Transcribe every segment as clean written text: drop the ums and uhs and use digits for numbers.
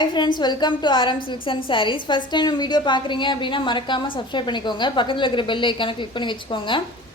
Hi friends, welcome to RM Silks and Sarees. First time video பார்க்குறீங்க அப்படின்னா மறக்காமல் subscribe பண்ணிக்கோங்க. பக்கத்தில் இருக்கிற பெல் ஐக்கானை கிளிக் பண்ணி வச்சுக்கோங்க.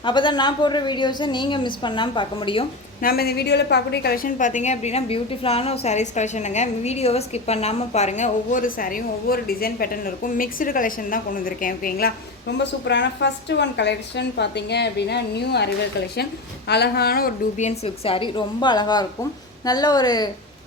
அப்போ தான் நான் போடுற வீடியோஸை நீங்கள் மிஸ் பண்ணாமல் பார்க்க முடியும். நம்ம இந்த வீடியோவில் பார்க்கக்கூடிய கலெக்ஷன் பார்த்தீங்க அப்படின்னா பியூட்டிஃபுல்லான ஒரு சாரீஸ் கலெக்ஷனுங்க. வீடியோவை ஸ்கிப் பண்ணாமல் பாருங்கள். ஒவ்வொரு சாரியும் ஒவ்வொரு டிசைன் பேட்டர்ன் இருக்கும். மிக்ஸ்டு கலெக்ஷன் தான் கொண்டு வந்திருக்கேன். ஓகேங்களா, ரொம்ப சூப்பரான ஃபஸ்ட்டு ஒன் கலெக்ஷன் பார்த்தீங்க அப்படின்னா நியூ அரைவல் கலெக்ஷன். அழகான ஒரு டூபியன் சில்க் சாரீ, ரொம்ப அழகாக இருக்கும். நல்ல ஒரு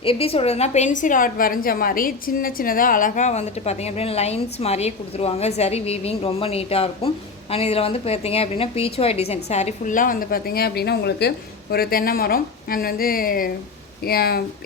எப்படி சொல்கிறதுனா பென்சில் ஆர்ட் வரைஞ்ச மாதிரி சின்ன சின்னதாக அழகாக வந்துட்டு பார்த்திங்க அப்படின்னா லைன்ஸ் மாதிரியே கொடுத்துருவாங்க. சரி வீவிங் ரொம்ப நீட்டாக இருக்கும். அண்ட் இதில் வந்து பார்த்திங்க அப்படின்னா பீச் வாய் டிசைன் சாரீ ஃபுல்லாக வந்து பார்த்திங்க அப்படின்னா உங்களுக்கு ஒரு தென்னை மரம் அண்ட் வந்து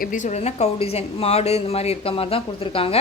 எப்படி சொல்கிறதுனா கவு டிசைன் மாடு இந்த மாதிரி இருக்க மாதிரி தான் கொடுத்துருக்காங்க.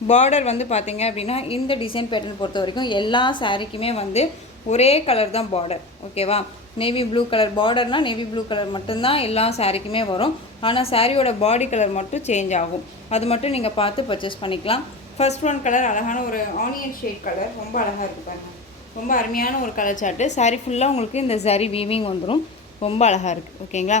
பார்டர் வந்து பார்த்திங்க அப்படின்னா இந்த டிசைன் பேட்டர்ன் பொறுத்த வரைக்கும் எல்லா சாரீக்குமே வந்து ஒரே கலர் தான் பார்டர். ஓகேவா, நேவி ப்ளூ கலர் பார்டர்னால் நேவி ப்ளூ கலர் மட்டும்தான் எல்லா சாரீக்குமே வரும். ஆனால் சாரியோட பாடி கலர் மட்டும் சேஞ்ச் ஆகும். அது மட்டும் நீங்கள் பார்த்து பர்ச்சேஸ் பண்ணிக்கலாம். ஃபர்ஸ்ட் ஒன் கலர் அழகான ஒரு ஆனியன் ஷேட் கலர், ரொம்ப அழகாக இருக்குது பாருங்கள். ரொம்ப அருமையான ஒரு கலர் சார்ட்டு. சாரீ ஃபுல்லாக உங்களுக்கு இந்த சரி வீவிங் வந்துடும். ரொம்ப அழகாக இருக்குது. ஓகேங்களா,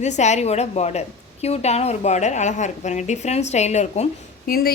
இது சாரியோட பார்டர். க்யூட்டான ஒரு பார்டர், அழகாக இருக்குது பாருங்கள். டிஃப்ரெண்ட் ஸ்டைலில் இருக்கும். இந்த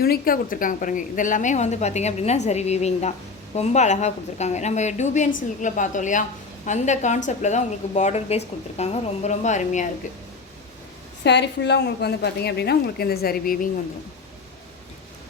யூனிக்காக கொடுத்துருக்காங்க பாருங்கள். இதெல்லாமே வந்து பார்த்திங்க அப்படின்னா சரி வீவிங் தான். ரொம்ப அழகாக கொடுத்துருக்காங்க. நம்ம டூபியன் சில்கில் பார்த்தோம் இல்லையா, அந்த கான்செப்டில் தான் உங்களுக்கு பார்டர் பேஸ் கொடுத்துருக்காங்க. ரொம்ப ரொம்ப அருமையாக இருக்குது. சாரீ ஃபுல்லாக உங்களுக்கு வந்து பார்த்திங்க அப்படின்னா உங்களுக்கு இந்த சரி வீவிங் வந்துடும்.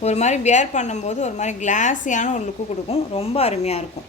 ஒரு மாதிரி வியர் பண்ணும்போது ஒரு மாதிரி கிளாஸியான ஒரு லுக்கு கொடுக்கும். ரொம்ப அருமையாக இருக்கும்.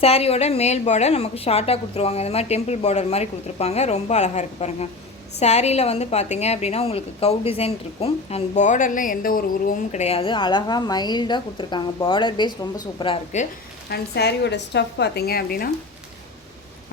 சாரியோட மேல் பார்டர் நமக்கு ஷார்ட்டாக கொடுத்துருவாங்க. இந்த மாதிரி டெம்பிள் பார்டர் மாதிரி கொடுத்துருப்பாங்க. ரொம்ப அழகாக இருக்குது பாருங்கள். சாரியில் வந்து பார்த்திங்க அப்படின்னா உங்களுக்கு கவு டிசைன் இருக்கும். அண்ட் பார்டரில் எந்த ஒரு உருவமும் கிடையாது. அழகாக மைல்டாக கொடுத்துருக்காங்க. பார்டர் பேஸ் ரொம்ப சூப்பராக இருக்குது. அண்ட் சாரியோட ஸ்டஃப் பார்த்திங்க அப்படின்னா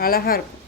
அழகாக இருக்கும்.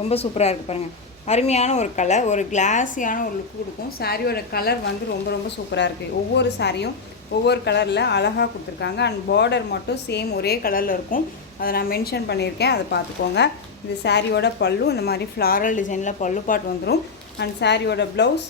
ரொம்ப சூப்பராக இருக்குது பாருங்கள். அருமையான ஒரு கலர், ஒரு கிளாஸியான ஒரு லுக் கொடுக்கும். சாரியோட கலர் வந்து ரொம்ப ரொம்ப சூப்பராக இருக்குது. ஒவ்வொரு சாரியும் ஒவ்வொரு கலரில் அழகாக கொடுத்துருக்காங்க. அண்ட் பார்டர் மட்டும் சேம் ஒரே கலரில் இருக்கும். அதை நான் மென்ஷன் பண்ணியிருக்கேன், அதை பார்த்துக்கோங்க. இது சாரியோட பல்லு, இந்த மாதிரி ஃப்ளாரல் டிசைனில் பல்லு பாட் வந்துடும். அண்ட் சாரியோட ப்ளவுஸ்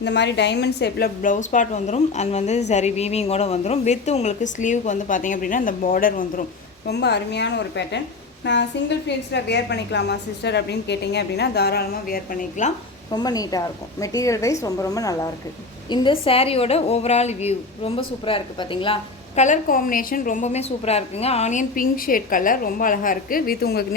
இந்த மாதிரி டைமண்ட் ஷேப்பில் ப்ளவுஸ் பாட் வந்துடும். அண்ட் வந்து சரி வீவிங்கோடு வந்துடும். வித் உங்களுக்கு ஸ்லீவுக்கு வந்து பார்த்திங்க அப்படின்னா இந்த பார்டர் வந்துடும். ரொம்ப அருமையான ஒரு பேட்டர்ன். நான் சிங்கிள் ஃப்ளீட்ஸில் வியர் பண்ணிக்கலாமா சிஸ்டர் அப்படின்னு கேட்டிங்க அப்படின்னா தாராளமாக வியர் பண்ணிக்கலாம். ரொம்ப நீட்டாக இருக்கும். மெட்டீரியல் வைஸ் ரொம்ப ரொம்ப நல்லாயிருக்கு. இந்த சாரியோட ஓவரால் வியூ ரொம்ப சூப்பராக இருக்குது. பார்த்தீங்களா, கலர் காம்பினேஷன் ரொம்பவுமே சூப்பராக இருக்குங்க. ஆனியன் பிங்க் ஷேட் கலர் ரொம்ப அழகாக இருக்குது. வித் உங்களுக்கு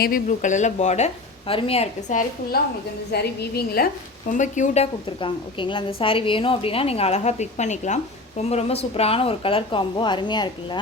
நேவி ப்ளூ கலரில் பார்டர் அருமையாக இருக்குது. சாரீ ஃபுல்லாக உங்களுக்கு இந்த சாரீ வீவிங்கில் ரொம்ப க்யூட்டாக கொடுத்துருக்காங்க. ஓகேங்களா, அந்த சாரீ வேணும் அப்படின்னா நீங்கள் அழகாக பிக் பண்ணிக்கலாம். ரொம்ப ரொம்ப சூப்பரான ஒரு கலர் காம்போ, அருமையாக இருக்குல்ல,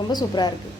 ரொம்ப சூப்பராக இருக்குது.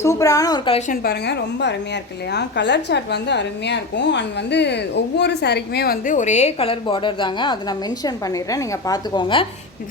சூப்பரான ஒரு கலெக்ஷன் பாருங்கள். ரொம்ப அருமையாக இருக்குது இல்லையா. கலர் சார்ட் வந்து அருமையாக இருக்கும். அண்ட் வந்து ஒவ்வொரு சாரிக்குமே வந்து ஒரே கலர் பார்டர் தாங்க. அதை நான் மென்ஷன் பண்ணிடுறேன், நீங்கள் பார்த்துக்கோங்க.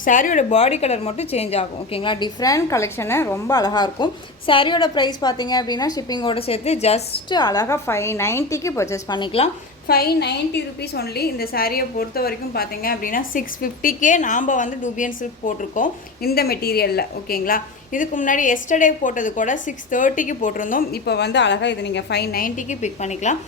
சாரியோட பாடி கலர் மட்டும் சேஞ்ச் ஆகும். ஓகேங்களா, டிஃப்ரெண்ட் கலெக்ஷனு, ரொம்ப அழகாக இருக்கும். சாரியோட ப்ரைஸ் பார்த்தீங்க அப்படின்னா ஷிப்பிங்கோடு சேர்த்து ஜஸ்ட்டு அழகாக 590க்கு பர்ச்சேஸ் பண்ணிக்கலாம். 590 ருபீஸ் ஒன்லி. இந்த சாரியை பொறுத்த வரைக்கும் பார்த்தீங்க அப்படின்னா 650க்கே நாம் வந்து டூபியன் சில்க் போட்டிருக்கோம் இந்த மெட்டீரியலில். ஓகேங்களா, இதுக்கு முன்னாடி எஸ்டர்டே போட்டது கூட 630க்கு போட்டிருந்தோம். இப்போ வந்து அழகாக இது நீங்கள் 590க்கு பிக் பண்ணிக்கலாம்.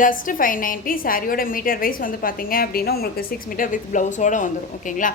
ஜஸ்ட்டு 590. சாரியோட மீட்டர் வைஸ் வந்து பார்த்தீங்க அப்படின்னா உங்களுக்கு 6 மீட்டர் வித் ப்ளவுஸோடு வந்துடும். ஓகேங்களா,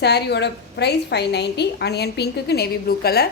சாரியோட ப்ரைஸ் 590. ஆனியன் பிங்க்குக்கு navy blue colour.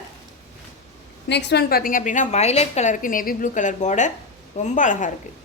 Next one பார்த்தீங்க அப்படின்னா வயலட் கலருக்கு நேவி ப்ளூ கலர் பார்டர் ரொம்ப அழகாக இருக்குது.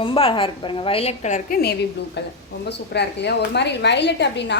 ரொம்ப அழகாக இருக்குது பாருங்கள். வயலட் கலருக்கு நேவி ப்ளூ கலர் ரொம்ப சூப்பராக இருக்குது இல்லையா. ஒரு மாதிரி வயலட் அப்படின்னா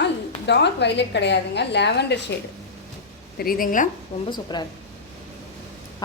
டார்க் வயலட் கிடையாதுங்க, லாவெண்டர் ஷேடு தெரியுதுங்களா. ரொம்ப சூப்பராக இருக்குது.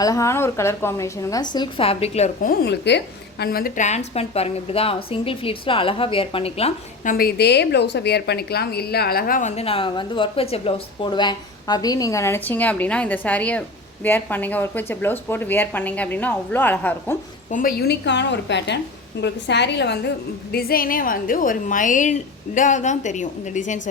அழகான ஒரு கலர் காம்பினேஷனுங்க. சில்க் ஃபேப்ரிக்கில் இருக்கும் உங்களுக்கு. அண்ட் வந்து டிரான்ஸ்பரண்ட் பாருங்கள். இப்படி தான் சிங்கிள் ஃப்ளீட்ஸில் அழகாக வியர் பண்ணிக்கலாம். நம்ம இதே ப்ளவுஸை வியர் பண்ணிக்கலாம். இல்லை அழகாக வந்து நான் வந்து ஒர்க் வச்ச ப்ளவுஸ் போடுவேன் அப்படின்னு நீங்கள் நினச்சிங்க அப்படின்னா இந்த சாரியை வியர் பண்ணிங்க, ஒர்க் வச்ச ப்ளவுஸ் போட்டு வியர் பண்ணிங்க அப்படின்னா அவ்வளோ அழகாக இருக்கும். ரொம்ப யூனிக்கான ஒரு பேட்டர்ன். உங்களுக்கு சாரியில் வந்து டிசைனே வந்து ஒரு மைல்டாக தான் தெரியும் இந்த டிசைன்ஸ்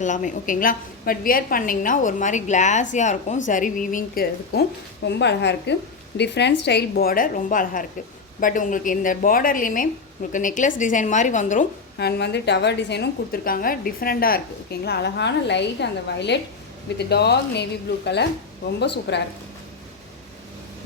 எல்லாமே. ஓகேங்களா, பட் வியர் பண்ணிங்கன்னா ஒரு மாதிரி கிளாஸியாக இருக்கும். சரி வீவிங்க்கு இருக்கும். ரொம்ப அழகாக இருக்குது. டிஃப்ரெண்ட் ஸ்டைல் பார்டர் ரொம்ப அழகாக இருக்குது. பட் உங்களுக்கு இந்த பார்டர்லேயுமே உங்களுக்கு நெக்லஸ் டிசைன் மாதிரி வந்துடும். அண்ட் வந்து டவர் டிசைனும் கொடுத்துருக்காங்க. டிஃப்ரெண்ட்டாக இருக்குது. ஓகேங்களா, அழகான லைட் அந்த violet with dark navy blue colour ரொம்ப சூப்பராக இருக்குது.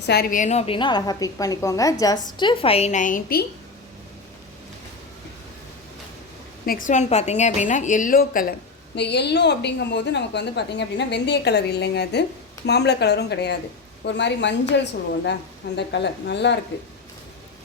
சாரி வேணும் அப்படின்னா அழகாக பிக் பண்ணிக்கோங்க. ஜஸ்ட்டு 590. நெக்ஸ்ட் ஒன் பார்த்தீங்க அப்படின்னா எல்லோ கலர். இந்த எல்லோ அப்படிங்கும்போது நமக்கு வந்து பார்த்திங்க அப்படின்னா வெந்தய கலர் இல்லைங்க, அது மாம்பழ கலரும் கிடையாது. ஒரு மாதிரி மஞ்சள் சொல்லுவோம்ல அந்த கலர் நல்லா இருக்குது.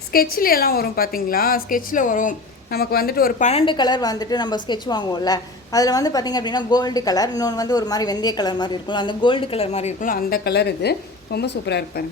ஸ்கெட்சில் எல்லாம் வரும் பார்த்தீங்களா, ஸ்கெட்சில் வரும் நமக்கு வந்துட்டு ஒரு 12 கலர் வந்துட்டு நம்ம ஸ்கெட்ச் வாங்குவோம்ல, அதில் வந்து பார்த்திங்க அப்படின்னா கோல்டு கலர், இன்னொன்று வந்து ஒரு மாதிரி வெந்தய கலர் மாதிரி இருக்கும்ல, அந்த கோல்டு கலர் மாதிரி இருக்கும்ல அந்த கலர் இது. ரொம்ப சூப்பராக இருப்பாரு,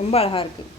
ரொம்ப அழகாக இருக்குது.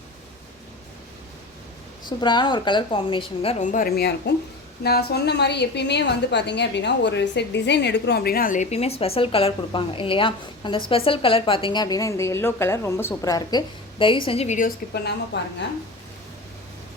சூப்பரான ஒரு கலர் காம்பினேஷனுங்க, ரொம்ப அருமையாக இருக்கும். நான் சொன்ன மாதிரி எப்பயுமே வந்து பார்த்திங்க அப்படின்னா ஒரு செட் டிசைன் எடுக்கிறோம் அப்படின்னா அதில் எப்பயுமே ஸ்பெஷல் கலர் கொடுப்பாங்க இல்லையா? அந்த ஸ்பெஷல் கலர் பார்த்திங்க அப்படின்னா இந்த எல்லோ கலர் ரொம்ப சூப்பராக இருக்குது. தயவு செஞ்சு வீடியோ ஸ்கிப் பண்ணாமல் பாருங்கள்.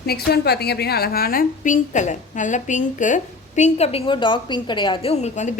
நெக்ஸ்ட் ஒன் பார்த்திங்க அப்படின்னா அழகான பிங்க் கலர், நல்ல பிங்க்கு. பிங்க் அப்படிங்கும்போது டார்க் பிங்க் கிடையாது, உங்களுக்கு வந்து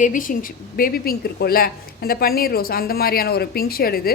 பேபி பிங்க் இருக்கும்ல, அந்த பன்னீர் ரோஸ் அந்த மாதிரியான ஒரு பிங்க் ஷேடு. இது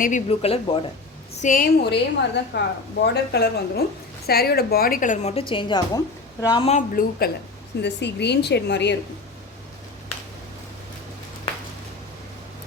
navy blue colour border, same ஒரே மாதிரி தான் பார்டர் கலர் வந்துடும். சாரியோட பாடி கலர் மட்டும் சேஞ்ச் ஆகும். ராமா ப்ளூ கலர், இந்த க்ரீன் ஷேட் மாதிரியே இருக்கும்.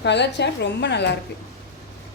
கலர் சார்ட் ரொம்ப நல்லாயிருக்கு,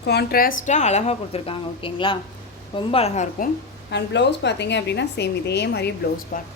கான்ட்ராஸ்ட்டாக அழகாக கொடுத்துருக்காங்க. ஓகேங்களா, ரொம்ப அழகாக இருக்கும். அண்ட் ப்ளவுஸ் பார்த்தீங்க அப்படின்னா சேம் இதே மாதிரியே ப்ளவுஸ் பார்ட்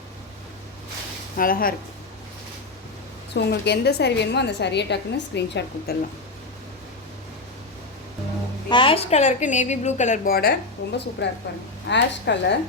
அழகாக இருக்குது. ஸோ உங்களுக்கு எந்த சாரீ வேணுமோ அந்த சாரியை டக்குன்னு ஸ்க்ரீன்ஷாட் கொடுத்துடலாம். ஆஷ் கலருக்கு நேவி ப்ளூ கலர் பார்டர், ரொம்ப சூப்பராக இருப்பாங்க. ஆஷ் கலர்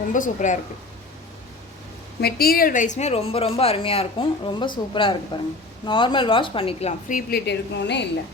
ரொம்ப சூப்பராக இருக்குது. மெட்டீரியல் வைஸ்மே ரொம்ப ரொம்ப அருமையாக இருக்கும், ரொம்ப சூப்பராக இருக்குது பாருங்கள். நார்மல் வாஷ் பண்ணிக்கலாம், ஃப்ரீ ப்ளீட் எடுக்கணுன்னே இல்லை,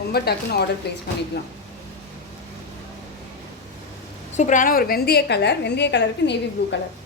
ரொம்ப டக்குன்னு ஆர்டர் ப்ளேஸ் பண்ணிக்கலாம். சூப்பரான ஒரு வெந்தய கலர், வெந்தய கலருக்கு நேவி ப்ளூ கலர்.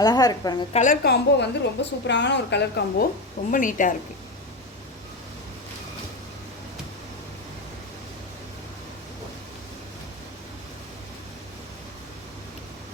அழகாக இருக்குது பாருங்கள். கலர் காம்போ வந்து ரொம்ப சூப்பரான ஒரு கலர் காம்போ, ரொம்ப நீட்டாக இருக்குது.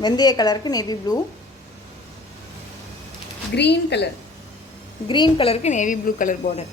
வெந்தய கலருக்கு navy blue, green colour, green கலருக்கு நேவி ப்ளூ கலர் பார்டர்.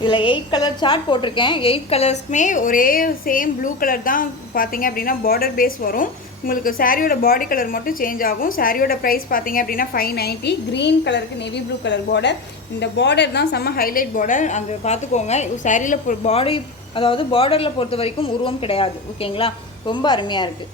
இதில் 8 கலர் சார்ட் போட்டிருக்கேன். 8 கலர்ஸ்க்குமே ஒரே சேம் ப்ளூ கலர் தான் பார்த்தீங்க அப்படின்னா பார்டர் பேஸ் வரும். உங்களுக்கு சாரியோட பாடி கலர் மட்டும் சேஞ்ச் ஆகும். சாரியோட ப்ரைஸ் பார்த்தீங்க அப்படின்னா 590. க்ரீன் கலருக்கு நேவி ப்ளூ கலர் பார்டர். இந்த பார்டர் தான் செம்ம ஹைலைட் பார்டர், அந்த பார்த்துக்கோங்க. சாரியில் பாடி அதாவது பார்டரில் பொறுத்த வரைக்கும் உருவம் கிடையாது. ஓகேங்களா, ரொம்ப அருமையாக இருக்குது.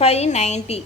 590.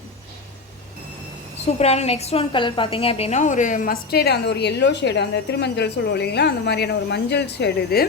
சூப்பரான நெக்ஸ்ட் ஒன் கலர் பார்த்தீங்க அப்படின்னா ஒரு மஸ்டர்டு, அந்த ஒரு எல்லோ ஷேடு, அந்த திருமஞ்சள் சொல்லுவோம் இல்லைங்களா, அந்த மாதிரியான ஒரு மஞ்சள் ஷேடு. இது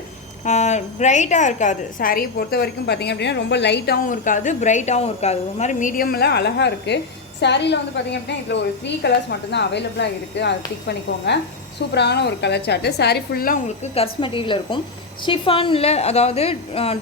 பிரைட்டாக இருக்காது. சாரியை பொறுத்த வரைக்கும் பார்த்தீங்க அப்படின்னா ரொம்ப லைட்டாகவும் இருக்காது, பிரைட்டாகவும் இருக்காது, ஒரு மாதிரி மீடியமில் அழகாக இருக்குது. சாரியில் வந்து பார்த்திங்க அப்படின்னா இதில் ஒரு 3 கலர்ஸ் மட்டும்தான் அவைலபிளாக இருக்குது, அதை டிக் பண்ணிக்கோங்க. சூப்பரான ஒரு கலர் சார்ட்டு. சாரீ ஃபுல்லாக உங்களுக்கு கர்ஸ் மெட்டீரியல் இருக்கும். ஷிஃபானில் அதாவது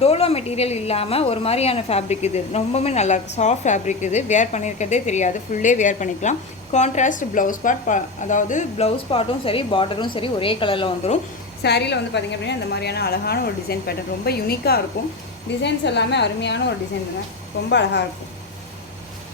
டோலோ மெட்டீரியல் இல்லாமல் ஒரு மாதிரியான ஃபேப்ரிக். இது ரொம்பவே நல்லா சாஃப்ட் ஃபேப்ரிக். இது வேர் பண்ணியிருக்கிறதே தெரியாது, ஃபுல்லே வேர் பண்ணிக்கலாம். கான்ட்ராஸ்ட் ப்ளவுஸ் பார்ட், அதாவது ப்ளவுஸ் பார்ட்டும் சரி பார்டரும் சரி ஒரே கலரில் வந்துடும். சாரியில் வந்து பார்த்திங்க அப்படின்னா இந்த மாதிரியான அழகான ஒரு டிசைன் பேட்டர்ன், ரொம்ப யூனிக்காக இருக்கும். டிசைன்ஸ் எல்லாமே அருமையான ஒரு டிசைன் தானே, ரொம்ப அழகாக இருக்கும்.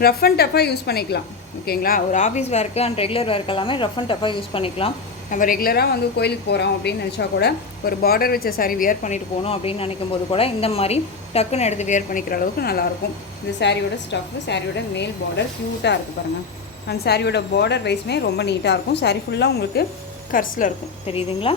ரஃப் அண்ட் டஃப்பாக யூஸ் பண்ணிக்கலாம். ஓகேங்களா, ஒரு ஆஃபீஸ் வேர்க்கு அண்ட் ரெகுலர் வேர்க்கு எல்லாமே ரஃப் அண்ட் டஃப்பாக யூஸ் பண்ணிக்கலாம். நம்ம ரெகுலராக வந்து கோயிலுக்கு போகிறோம் அப்படின்னு நினச்சா கூட, ஒரு பார்டர் வச்ச சாரீ வியர் பண்ணிட்டு போகணும் அப்படின்னு நினைக்கும் போது கூட இந்த மாதிரி டக்குன்னு எடுத்து வியர் பண்ணிக்கிற அளவுக்கு நல்லாயிருக்கும். இந்த சாரியோட ஸ்டஃப்பு, சாரியோட மேல் பார்டர் க்யூட்டாக இருக்குது பாருங்கள். அந்த சாரியோட பார்டர் வைஸ்மே ரொம்ப நீட்டாக இருக்கும். சாரீ ஃபுல்லாக உங்களுக்கு கர்ஸில் இருக்கும், தெரியுதுங்களா,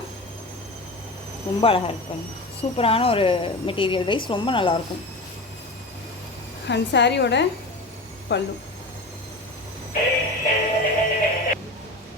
ரொம்ப அழகாக இருக்கும். சூப்பரான ஒரு மெட்டீரியல் வைஸ் ரொம்ப நல்லாயிருக்கும். அண்ட் சாரியோட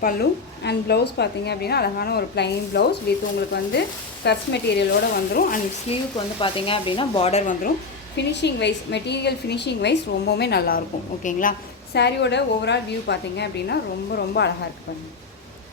பல்லு அண்ட் ப்ளவுஸ் பார்த்தீங்க அப்படின்னா அழகான ஒரு ப்ளைன் ப்ளவுஸ் வித் உங்களுக்கு வந்து கர்ஸ் மெட்டீரியலோடு வந்துடும். அண்ட் ஸ்லீவுக்கு வந்து பார்த்தீங்க அப்படின்னா பார்டர் வந்துடும். Finishing wise, material finishing wise ரொம்பவுமே நல்லாயிருக்கும். ஓகேங்களா, சாரியோட ஓவரால் வியூ பார்த்தீங்க அப்படின்னா ரொம்ப ரொம்ப அழகாக இருக்குது பாருங்கள்.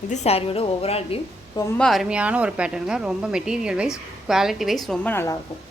இது சாரியோட ஓவரால் வியூ, ரொம்ப அருமையான ஒரு பேட்டர்னுங்க. ரொம்ப மெட்டீரியல் வைஸ் குவாலிட்டி வைஸ் ரொம்ப நல்லாயிருக்கும்.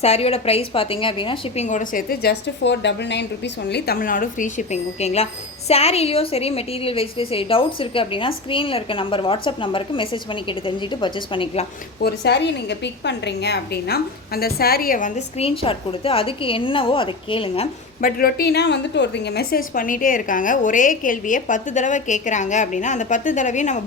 சாரியோட ப்ரைஸ் பார்த்தீங்க அப்படின்னா ஷிப்பிங்கோடு சேர்த்து just 499 rupees only, Tamil Nadu free shipping. ஓகேங்களா, சாரிலையும் சரி மெட்டீரியல் வைஸ்லேயும் சரி டவுட்ஸ் இருக்குது அப்படின்னா ஸ்க்ரீனில் இருக்க நம்பர், வாட்ஸ்அப் நம்பருக்கு மெசேஜ் பண்ணி கேட்டு தெரிஞ்சுட்டு பர்ச்சேஸ் பண்ணிக்கலாம். ஒரு சாரியை நீங்கள் பிக் பண்ணுறீங்க அப்படின்னா அந்த சாரியை வந்து ஸ்க்ரீன்ஷாட் கொடுத்து அதுக்கு என்னவோ அதை கேளுங்க. பட் ரொட்டீனாக வந்துட்டு ஒருத்தங்க மெசேஜ் பண்ணிகிட்டே இருக்காங்க, ஒரே கேள்வியை 10 தடவை கேட்குறாங்க அப்படின்னா அந்த 10 தடவையும் நம்ம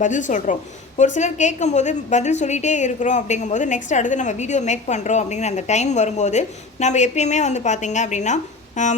பதில் சொல்கிறோம். ஒரு சிலர் கேட்கும்போது பதில் சொல்லிகிட்டே இருக்கிறோம் அப்படிங்கும்போது நெக்ஸ்ட் அடுத்து நம்ம வீடியோ மேக் பண்ணுறோம் அப்படிங்கிற அந்த டைம் வரும்போது நம்ம எப்பயுமே வந்து பார்த்திங்க அப்படின்னா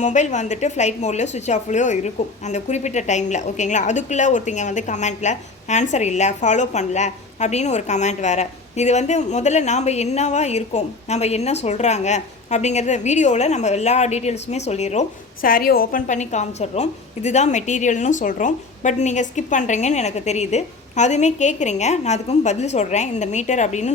மொபைல் வந்துட்டு ஃப்ளைட் மோட்லேயோ சுவிட்ச் ஆஃப்லேயோ இருக்கும் அந்த குறிப்பிட்ட டைமில். ஓகேங்களா, அதுக்குள்ளே ஒருத்தங்க வந்து கமெண்ட்டில் ஆன்சர் இல்லை, ஃபாலோ பண்ணல அப்படின்னு ஒரு கமெண்ட் வேறு. இது வந்து முதல்ல நாம் என்னவா இருக்கோம், நம்ம என்ன சொல்கிறாங்க அப்படிங்கிறத வீடியோவில் நம்ம எல்லா டீட்டெயில்ஸுமே சொல்லிடுறோம். சாரியை ஓப்பன் பண்ணி காமிச்சிடுறோம், இதுதான் மெட்டீரியல்னு சொல்கிறோம். பட் நீங்கள் ஸ்கிப் பண்ணுறீங்கன்னு எனக்கு தெரியுது. அதுவுமே கேட்குறீங்க, நான் அதுக்கும் பதில் சொல்கிறேன், இந்த மீட்டர் அப்படின்னு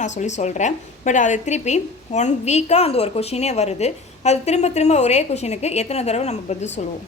நான் சொல்கிறேன். பட் அது திருப்பி 1 வீக்காக அந்த ஒரு கொஷினே வருது. அது திரும்ப திரும்ப ஒரே கொஷினுக்கு எத்தனை தடவை நம்ம பதில் சொல்லுவோம்?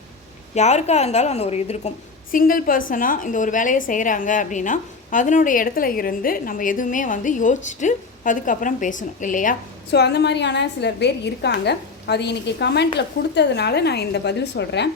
யாருக்காக இருந்தாலும் அந்த ஒரு இது இருக்கும். சிங்கிள் பர்சனாக இந்த ஒரு வேலையை செய்கிறாங்க அப்படின்னா அதனுடைய இடத்துல இருந்து நம்ம எதுவுமே வந்து யோசிச்சுட்டு அதுக்கப்புறம் பேசணும் இல்லையா? ஸோ அந்த மாதிரியான சிலர் பேர் இருக்காங்க. அது இன்றைக்கி கமெண்ட்டில் கொடுத்ததுனால நான் இந்த பதில் சொல்கிறேன்.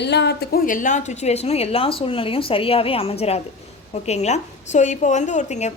எல்லாத்துக்கும் எல்லா சுச்சுவேஷனும் எல்லா சூழ்நிலையும் சரியாகவே அமைஞ்சிடாது, ஓகேங்களா? ஸோ இப்போ வந்து ஒருத்தங்க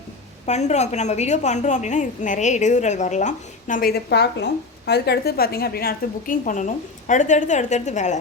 பண்ணுறோம், இப்போ நம்ம வீடியோ பண்ணுறோம் அப்படின்னா இதுக்கு நிறைய இடையூறுகள் வரலாம். நம்ம இதை பார்க்கலாம். அதுக்கடுத்து பார்த்திங்க அப்படின்னா அடுத்து புக்கிங் பண்ணணும், அடுத்தடுத்து வேலை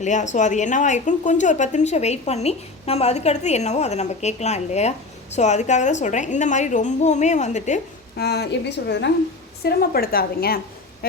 இல்லையா? ஸோ அது என்னவா இருக்குன்னு கொஞ்சம் ஒரு 10 நிமிஷம் வெயிட் பண்ணி நம்ம அதுக்கடுத்து என்னவோ அதை நம்ம கேட்கலாம் இல்லையா? ஸோ அதுக்காக தான் சொல்கிறேன். இந்த மாதிரி ரொம்பவுமே வந்துட்டு எப்படி சொல்கிறதுனா சிரமப்படுத்தாதீங்க.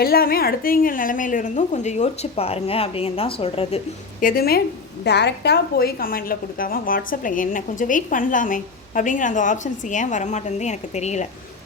எல்லாமே அடுத்தவங்க நிலைமையிலிருந்தும் கொஞ்சம் யோசிச்சு பாருங்கள் அப்படின்னு தான் சொல்கிறது. எதுவுமே டேரெக்டாக போய் கமெண்டில் கொடுக்காம வாட்ஸ்அப்பில் என்ன கொஞ்சம் வெயிட் பண்ணலாமே அப்படிங்கிற அந்த ஆப்ஷன்ஸ் ஏன் வரமாட்டேன்னு எனக்கு தெரியல.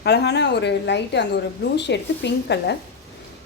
அழகான ஒரு லைட்டு, அந்த ஒரு ப்ளூ ஷேடுக்கு பிங்க் கலர்,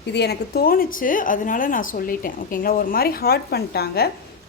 இது எனக்கு தோணுச்சு, அதனால நான் சொல்லிட்டேன், ஓகேங்களா? ஒரு மாதிரி ஹார்ட் பண்ணிட்டாங்க,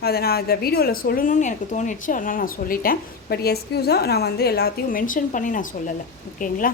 அதை நான் இந்த வீடியோவில் சொல்லணும்னு எனக்கு தோணிடுச்சு, அதனால் நான் சொல்லிட்டேன். பட் எக்ஸ்கியூஸாக நான் வந்து எல்லாத்தையும் மென்ஷன் பண்ணி நான் சொல்லலை, ஓகேங்களா?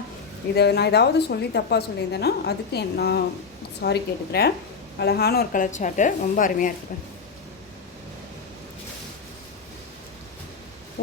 இதை நான் ஏதாவது சொல்லி தப்பாக சொல்லியிருந்தேன்னா அதுக்கு நான் சாரி கேட்டுக்கிறேன். அழகான ஒரு கலர் சார்ட்டு, ரொம்ப அருமையாக இருக்குது.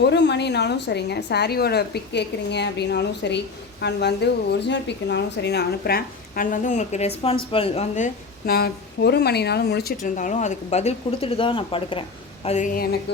1 மணினாலும் சரிங்க, சாரியோட பிக் கேட்குறீங்க அப்படின்னாலும் சரி, அண்ட் வந்து ஒரிஜினல் பிக்குனாலும் சரி நான் அனுப்புகிறேன். அண்ட் வந்து உங்களுக்கு ரெஸ்பான்சிபிள் வந்து நான் 1 மணினாலும் முடிச்சுட்டு இருந்தாலும் அதுக்கு பதில் கொடுத்துட்டு தான் நான் படுக்கிறேன். அது எனக்கு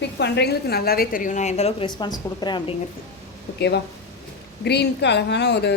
பிக் பண்ணுறவங்களுக்கு நல்லாவே தெரியும் நான் எந்தளவுக்கு ரெஸ்பான்ஸ் கொடுக்குறேன் அப்படிங்கிறது, ஓகேவா? க்ரீனுக்கு அழகான ஒரு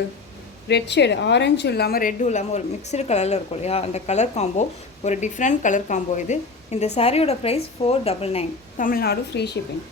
ரெட் ஷேடு, ஆரஞ்சும் இல்லாமல் ரெட்டும் இல்லாமல் ஒரு மிக்சடு கலரில் இருக்கும் இல்லையா? அந்த கலர் காம்போ ஒரு டிஃப்ரெண்ட் கலர் காம்போ இது. இந்த சாரியோட ப்ரைஸ் 499, தமிழ்நாடு ஃப்ரீ ஷிப்பிங்.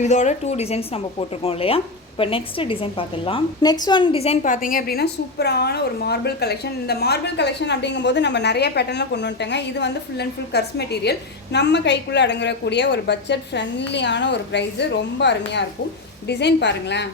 இதோட 2 டிசைன்ஸ் நம்ம போட்டிருக்கோம் இல்லையா? இப்போ நெக்ஸ்ட் டிசைன் பார்த்துடலாம். நெக்ஸ்ட் ஒன் டிசைன் பார்த்தீங்க அப்படின்னா சூப்பரான ஒரு மார்பிள் கலெக்ஷன். இந்த மார்பிள் கலெக்ஷன் அப்படிங்கும்போது நம்ம நிறைய பேட்டர்னில் கொண்டு வந்துட்டோங்க. இது வந்து ஃபுல் அண்ட் ஃபுல் கர்ஸ் மெட்டீரியல், நம்ம கைக்குள்ளே அடங்கக்கூடிய ஒரு பட்ஜெட் ஃப்ரெண்ட்லியான ஒரு ப்ரைஸு, ரொம்ப அருமையாக இருக்கும். டிசைன் பாருங்களேன்,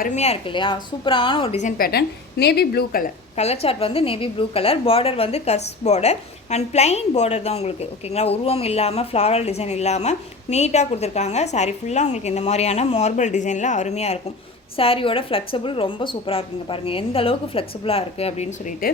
அருமையாக இருக்கு இல்லையா? சூப்பரான ஒரு design pattern. Navy blue colour chart வந்து நேவி ப்ளூ கலர், பார்டர் வந்து கர்ஸ் பார்டர் அண்ட் பிளைன் பார்டர் தான் உங்களுக்கு, ஓகேங்களா? உருவம் இல்லாமல் ஃப்ளாரல் டிசைன் இல்லாமல் நீட்டாக கொடுத்துருக்காங்க. சாரீ ஃபுல்லாக உங்களுக்கு இந்த மாதிரியான மார்பிள் டிசைனில் அருமையாக இருக்கும். சாரியோட ஃப்ளெக்சிபிள் ரொம்ப சூப்பராக இருக்குங்க, பாருங்கள் எந்த அளவுக்கு ஃப்ளெக்சிபிளாக இருக்குது அப்படின்னு சொல்லிட்டு.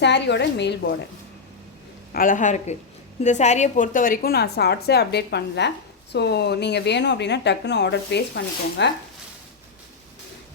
சாரியோட மேல் பார்டர் அழகாக இருக்குது. இந்த சாரியை பொறுத்த வரைக்கும் நான் ஷார்ட்ஸே அப்டேட் பண்ணல. ஸோ நீங்கள் வேணும் அப்படின்னா டக்குன்னு ஆர்டர் ப்ளேஸ் பண்ணிக்கோங்க.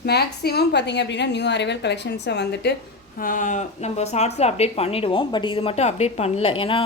மேக்ஸிமம் பார்த்திங்க அப்படின்னா நியூ அரைவல் கலெக்ஷன்ஸை வந்துட்டு நம்ம ஷார்ட்ஸில் அப்டேட் பண்ணிவிடுவோம். பட் இது மட்டும் அப்டேட் பண்ணல, ஏன்னா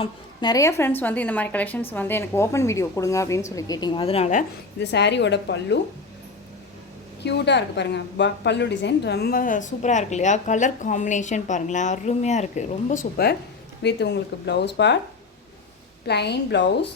நிறைய ஃப்ரெண்ட்ஸ் வந்து இந்த மாதிரி கலெக்ஷன்ஸ் வந்து எனக்கு ஓப்பன் வீடியோ கொடுங்க அப்படின்னு சொல்லி கேட்டிங்க. அதனால் இது சாரியோட பல்லு க்யூட்டாக இருக்குது பாருங்கள், பல்லு டிசைன் ரொம்ப சூப்பராக இருக்குது இல்லையா? கலர் காம்பினேஷன் பாருங்களேன், அருமையாக இருக்குது, ரொம்ப சூப்பர். வித் உங்களுக்கு blouse part, plain blouse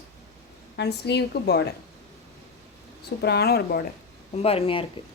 and ஸ்லீவுக்கு பார்டர், சூப்பரான ஒரு பார்டர், ரொம்ப அருமையாக இருக்குது.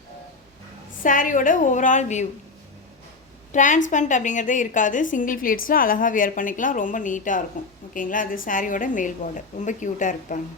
சாரியோட ஓவரால் வியூ டிரான்ஸ்பரண்ட் அப்படிங்கிறதே இருக்காது, சிங்கிள் ஃப்ளீட்ஸில் அழகாக வியர் பண்ணிக்கலாம், ரொம்ப நீட்டாக இருக்கும், ஓகேங்களா? அது சாரியோட மேல் பார்டர் ரொம்ப க்யூட்டாக இருப்பாங்க.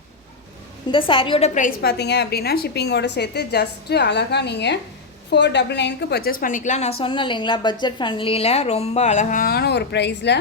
இந்த சாரியோட ப்ரைஸ் பார்த்தீங்க அப்படின்னா ஷிப்பிங்கோடு சேர்த்து ஜஸ்ட்டு அழகாக நீங்கள் 499க்கு பர்ச்சேஸ் பண்ணிக்கலாம். நான் சொன்னேன் இல்லைங்களா, பட்ஜெட் ஃப்ரெண்ட்லியில் ரொம்ப அழகான ஒரு ப்ரைஸில்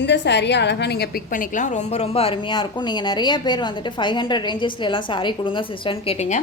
இந்த சாரியை அழகாக நீங்கள் பிக் பண்ணிக்கலாம். ரொம்ப ரொம்ப அருமையாக இருக்கும். நீங்கள் நிறைய பேர் வந்துட்டு 500 ரேஞ்சஸில் எல்லாம் சாரீ கொடுங்க சிஸ்டர்னு கேட்டிங்க.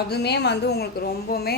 அதுவுமே வந்து உங்களுக்கு ரொம்பவுமே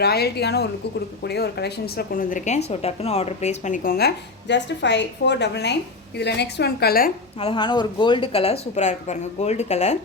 ராயல்ட்டியான ஒரு லுக்கு கொடுக்கக்கூடிய ஒரு கலெக்ஷன்ஸில் கொண்டு வந்திருக்கேன். ஸோ டக்குன்னு ஆர்டர் ப்ளேஸ் பண்ணிக்கோங்க. ஜஸ்ட் 499. இதில் நெக்ஸ்ட் ஒன் கலர் அழகான ஒரு கோல்டு கலர், சூப்பராக இருக்குது பாருங்கள், கோல்டு கலர்.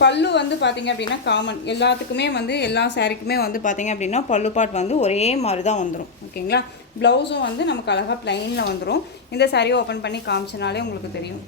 பல்லு வந்து பார்த்திங்க அப்படின்னா காமன் எல்லாத்துக்குமே வந்து எல்லா சாரீக்குமே வந்து பார்த்திங்க அப்படின்னா பல்லு பாட் வந்து ஒரே மாதிரி தான் வந்துடும், ஓகேங்களா? ப்ளவுஸும் வந்து நமக்கு அழகாக ப்ளைனில் வந்துடும். இந்த சாரியை ஓப்பன் பண்ணி காமிச்சனாலே உங்களுக்கு தெரியும்,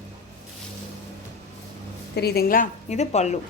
தெரியுதுங்களா? இது பல்லு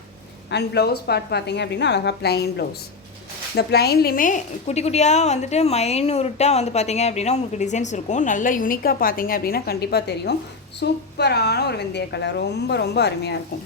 அண்ட் ப்ளவுஸ் பார்ட் பார்த்திங்க அப்படின்னா அழகாக ப்ளைன் ப்ளவுஸ். இந்த ப்ளைன்லேயுமே குட்டி குட்டியாக வந்துட்டு மைனூட்டாக வந்து பார்த்திங்க அப்படின்னா உங்களுக்கு டிசைன்ஸ் இருக்கும். நல்லா யூனிக்காக பார்த்திங்க அப்படின்னா கண்டிப்பாக தெரியும். சூப்பரான ஒரு வெந்தய கலர், ரொம்ப ரொம்ப அருமையாக இருக்கும்.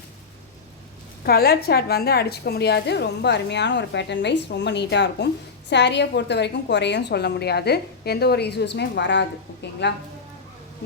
கலர் சார்ட் வந்து அடிச்சுக்க முடியாது, ரொம்ப அருமையான ஒரு பேட்டர்ன் வைஸ் ரொம்ப நீட்டாக இருக்கும். சாரியை பொறுத்த வரைக்கும் குறையும் சொல்ல முடியாது, எந்த ஒரு இஷ்யூஸுமே வராது, ஓகேங்களா?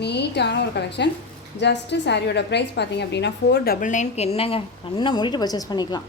நீட்டான ஒரு கலெக்ஷன். ஜஸ்ட்டு சாரியோட ப்ரைஸ் பார்த்திங்க அப்படின்னா 499க்கு என்னங்க, கண்ணை மூடிட்டு பர்ச்சேஸ் பண்ணிக்கலாம்,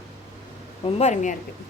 ரொம்ப அருமையாக இருக்குது.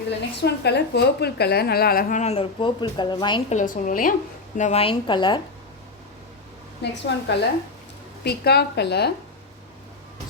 இதில் next one colour purple colour, நல்லா அழகான அந்த ஒரு பர்பிள் கலர், வைன் கலர் சொல்லுவோம் இல்லையா, இந்த wine colour. Next one colour peacock colour,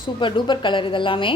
super duper colour இதெல்லாமே.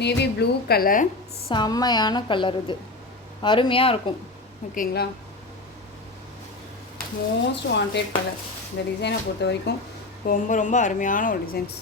நேவி ப்ளூ கலர், செம்மையான கலர் இது, அருமையாக இருக்கும். ஓகேங்களா, மோஸ்ட் வாண்டட் கலர். இந்த டிசைனை பொறுத்த வரைக்கும் ரொம்ப ரொம்ப அருமையான ஒரு designs.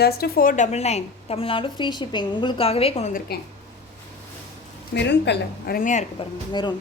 Just 499 Tamil Nadu free shipping. உங்களுக்காகவே கொண்டு வந்திருக்கேன். மெரூன் கலர் அருமையாக இருக்குது பாருங்கள், மெரூன்.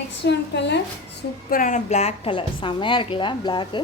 நெக்ஸ்ட் ஒன் கலர் சூப்பரான பிளாக் கலர், செம்மையாக இருக்குல்ல பிளாக்கு,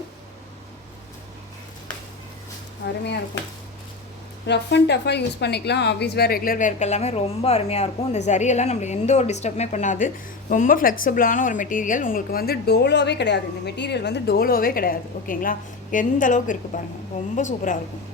அருமையாக இருக்கும். ரஃப் அண்ட் டஃபாக யூஸ் பண்ணிக்கலாம். ஆஃபீஸ் வேர், ரெகுலர் வேர்க்கு எல்லாமே ரொம்ப அருமையாக இருக்கும். இந்த ஜரியெல்லாம் நம்மளுக்கு எந்த ஒரு டிஸ்டர்புமே பண்ணாது. ரொம்ப ஃப்ளெக்சிபிளான ஒரு மெட்டீரியல். உங்களுக்கு வந்து டோலோவே கிடையாது. இந்த மெட்டீரியல் வந்து டோலோவே கிடையாது. ஓகேங்களா, எந்த அளவுக்கு இருக்குது பாருங்கள், ரொம்ப சூப்பராக இருக்கும்.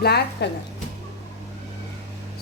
பிளாக் கலர்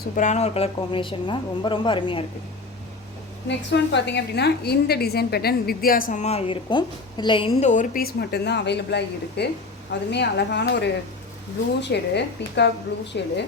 சூப்பரான ஒரு கலர் காம்பினேஷனுங்க, ரொம்ப ரொம்ப அருமையாக இருக்குது. நெக்ஸ்ட் ஒன் பார்த்திங்க அப்படின்னா இந்த டிசைன் பேட்டர்ன் வித்தியாசமாக இருக்கும். இதில் இந்த ஒரு பீஸ் மட்டும்தான் அவைலபிளாக இருக்குது. அதுவுமே அழகான ஒரு blue shade, peacock blue shade,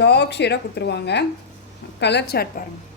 dark ஷேடாக கொடுத்துருவாங்க. கலர் சார்ட் பாருங்கள்,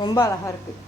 ரொம்ப அழகாக இருக்குது.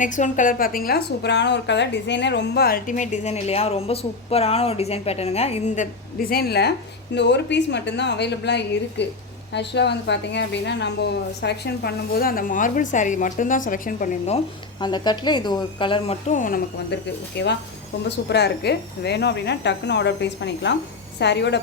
நெக்ஸ்ட் ஒன் கலர் பார்த்தீங்களா, சூப்பரான ஒரு கலர். டிசைனே ரொம்ப அல்டிமேட் டிசைன் இல்லையா, ரொம்ப சூப்பரான ஒரு டிசைன் பேட்டர்னுங்க. இந்த டிசைனில் இந்த ஒரு பீஸ் மட்டும்தான் அவைலபிளாக இருக்குது. ஆக்சுவலாக வந்து பார்த்திங்க அப்படின்னா நம்ம செலெக்ஷன் பண்ணும்போது அந்த மார்பிள் சாரீ மட்டும்தான் செலெக்ஷன் பண்ணியிருந்தோம். அந்த கட்டில் இது ஒரு கலர் மட்டும் நமக்கு வந்திருக்கு. ஓகேவா, ரொம்ப சூப்பராக இருக்குது. வேணும் அப்படின்னா டக்குன்னு ஆர்டர் ப்ளேஸ் பண்ணிக்கலாம். சாரியோட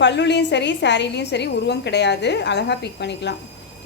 பல்லுலேயும் சரி சாரீலேயும் சரி உருவம் கிடையாது, அழகாக பிக் பண்ணிக்கலாம்.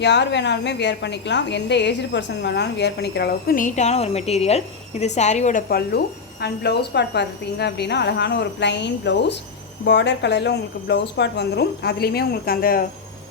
யார் வேணாலுமே வியர் பண்ணிக்கலாம். எந்த ஏஜ்டு பர்சன் வேணாலும் வியர் பண்ணிக்கிற அளவுக்கு நீட்டான ஒரு மெட்டீரியல். இது சாரியோட பல்லு. அண்ட் ப்ளவுஸ் பார்ட் பார்த்துட்டிங்க அப்படின்னா அழகான ஒரு ப்ளைன் ப்ளவுஸ், பார்டர் கலரில் உங்களுக்கு ப்ளவுஸ் பார்ட் வந்துடும். அதுலேயுமே உங்களுக்கு அந்த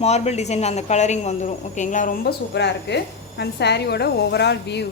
மார்பிள் டிசைன் அந்த கலரிங் வந்துடும். ஓகேங்களா, ரொம்ப சூப்பராக இருக்குது. அண்ட் சாரியோட ஓவரால் வியூ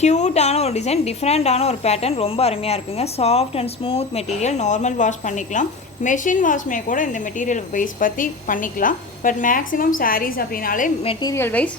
க்யூட்டான ஒரு டிசைன், டிஃப்ரெண்ட்டான ஒரு பேட்டர்ன், ரொம்ப அருமையாக இருக்குங்க. Soft and smooth material, normal wash பண்ணிக்கலாம். மெஷின் வாஷ்மே கூட இந்த மெட்டீரியல் வைஸ் பற்றி பண்ணிக்கலாம். பட் மேக்ஸிமம் சாரீஸ் அப்படின்னாலே மெட்டீரியல் வைஸ்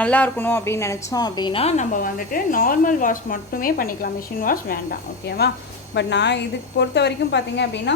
நல்லா இருக்கணும் அப்படின்னு நினச்சோம் அப்படின்னா நம்ம வந்துட்டு நார்மல் வாஷ் மட்டுமே பண்ணிக்கலாம், மிஷின் வாஷ் வேண்டாம். ஓகேவா, பட் நான் இதுக்கு பொறுத்த வரைக்கும் பார்த்தீங்க அப்படின்னா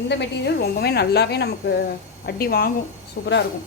இந்த மெட்டீரியல் ரொம்பவே நல்லாவே நமக்கு அடி வாங்கும், சூப்பராக இருக்கும்.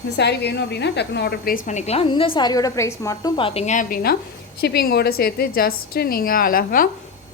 இந்த சாரீ வேணும் அப்படின்னா டக்குன்னு ஆர்டர் ப்ளேஸ் பண்ணிக்கலாம். இந்த சாரியோட ப்ரைஸ் மட்டும் பார்த்தீங்க அப்படின்னா ஷிப்பிங்கோடு சேர்த்து ஜஸ்ட்டு நீங்கள் அழகாக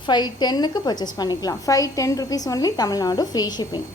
510க்கு பர்ச்சேஸ் பண்ணிக்கலாம். 510 rupees only, Tamil Nadu free shipping.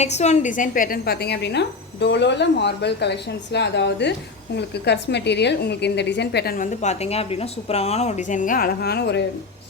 Next one design pattern பார்த்தீங்க அப்படின்னா டோலோவில் மார்பிள் கலெக்ஷன்ஸில், அதாவது உங்களுக்கு கர்ஸ் மெட்டீரியல். உங்களுக்கு இந்த டிசைன் பேட்டர்ன் வந்து பார்த்தீங்க அப்படின்னா சூப்பரான ஒரு டிசைனுங்க. அழகான ஒரு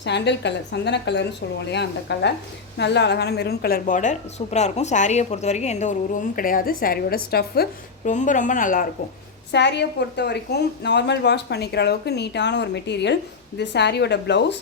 சாண்டல் கலர், சந்தன கலர்னு சொல்லுவோம் இல்லையா, அந்த கலர். நல்ல அழகான மெரூன் கலர் பார்டர், சூப்பராக இருக்கும். சாரியை பொறுத்த வரைக்கும் எந்த ஒரு உருவமும் கிடையாது. சாரியோட ஸ்டஃப்பு ரொம்ப ரொம்ப நல்லாயிருக்கும். சாரியை பொறுத்த வரைக்கும் நார்மல் வாஷ் பண்ணிக்கிற அளவுக்கு நீட்டான ஒரு மெட்டீரியல். இது சாரியோட ப்ளவுஸ்,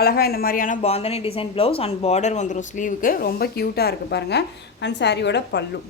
அழகாக இந்த மாதிரியான bandhani design blouse and border வந்துடும் ஸ்லீவுக்கு, ரொம்ப க்யூட்டாக இருக்குது பாருங்கள். அண்ட் சாரியோட பல்லு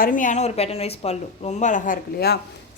அருமையான ஒரு பேட்டர்ன் வைஸ் பல்லு, ரொம்ப அழகாக இருக்கு இல்லையா.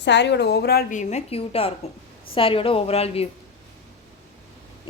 சாரியோட ஓவரால் வியூமே க்யூட்டாக இருக்கும். சாரியோட ஓவரால் வியூ.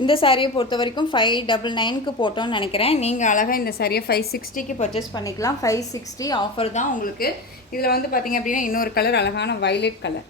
இந்த சாரியை பொறுத்த வரைக்கும் 599க்கு போட்டோன்னு நினைக்கிறேன். நீங்கள் அழகாக இந்த சாரியை 560க்கு பர்ச்சேஸ் பண்ணிக்கலாம். 560 ஆஃபர் தான் உங்களுக்கு. இதில் வந்து பார்த்திங்க அப்படின்னா இன்னொரு கலர், அழகான வைலட் கலர்,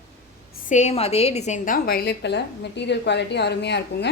சேம் அதே டிசைன் தான், வைலட் கலர். மெட்டீரியல் குவாலிட்டி அருமையாக இருக்குங்க.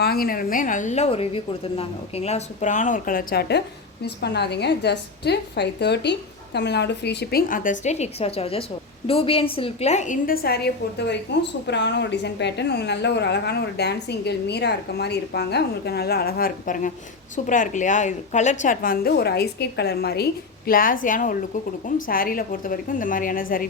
வாங்கினருமே நல்ல ஒரு ரிவ்யூ கொடுத்துருந்தாங்க. ஓகேங்களா, சூப்பரான ஒரு கலர் சார்ட்டு, மிஸ் பண்ணாதீங்க. Just 530, Tamil Nadu free shipping, other state extra charges வரும். டூபியன் சில்கில் இந்த சாரியை பொறுத்த வரைக்கும் சூப்பரான ஒரு டிசைன் பேட்டர்ன். உங்களுக்கு நல்ல ஒரு அழகான ஒரு டான்ஸிங் கேர்ள் மீரா இருக்க மாதிரி இருப்பாங்க. உங்களுக்கு நல்லா அழகாக இருக்குது பாருங்கள், சூப்பராக இருக்கு இல்லையா. இது கலர் சார்ட் வந்து ஒரு ஐஸ்கேட் கலர் மாதிரி கிளாஸியான ஒரு லுக்கு கொடுக்கும். சாரியில் பொறுத்த வரைக்கும் இந்த மாதிரியான சரி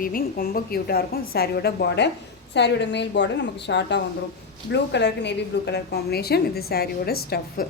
வீவிங் ரொம்ப க்யூட்டாக இருக்கும். சாரியோட பார்டர், சாரியோட மேல் பார்டர் நமக்கு ஷார்ட்டாக வந்துடும். ப்ளூ கலருக்கு நேவி ப்ளூ கலர் காம்பினேஷன். இது சாரியோட ஸ்டஃப்பு,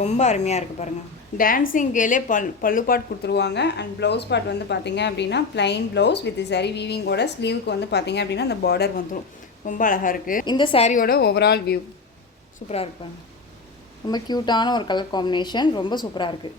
ரொம்ப அருமையாக இருக்குது பாருங்கள். டான்ஸிங் கேலே பல்லு பாட் கொடுத்துருவாங்க. அண்ட் ப்ளவுஸ் பார்ட் வந்து பார்த்திங்க அப்படின்னா ப்ளைன் ப்ளவுஸ் வித் சரி வீவிங்கோட ஸ்லீவுக்கு வந்து பார்த்திங்க அப்படின்னா அந்த பார்டர் வந்துடும், ரொம்ப அழகாக இருக்குது. இந்த சாரியோட ஓவரால் வியூ சூப்பராக இருப்பாங்க, ரொம்ப க்யூட்டான ஒரு கலர் காம்பினேஷன், ரொம்ப சூப்பராக இருக்குது.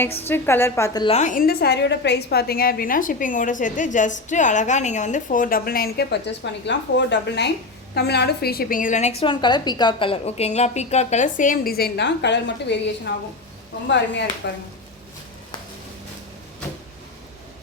நெக்ஸ்ட்டு கலர் பார்த்துடலாம். இந்த சாரியோட ப்ரைஸ் பார்த்தீங்க அப்படின்னா ஷிப்பிங்கோடு சேர்த்து ஜஸ்ட்டு அழகாக நீங்கள் வந்து 499க்கே பர்ச்சேஸ் பண்ணிக்கலாம். 499 தமிழ்நாடு ஃப்ரீ ஷிப்பிங். இதில் next one colour peacock colour. ஓகேங்களா, பீகாக் கலர் சேம் டிசைன் தான், கலர் மட்டும் வேரியேஷன் ஆகும். ரொம்ப அருமையாக இருக்கு பாருங்கள்,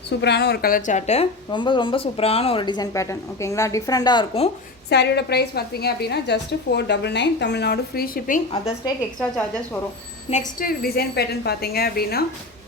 சூப்பரான ஒரு கலர் சார்ட்டு, ரொம்ப ரொம்ப சூப்பரான ஒரு டிசைன் பேட்டர்ன். ஓகேங்களா, டிஃப்ரெண்ட்டாக இருக்கும். சாரியோட ப்ரைஸ் பார்த்தீங்க அப்படின்னா just 499, Tamil Nadu free shipping, other state extra charges வரும். நெக்ஸ்ட்டு டிசைன் பேட்டர்ன் பார்த்தீங்க அப்படின்னா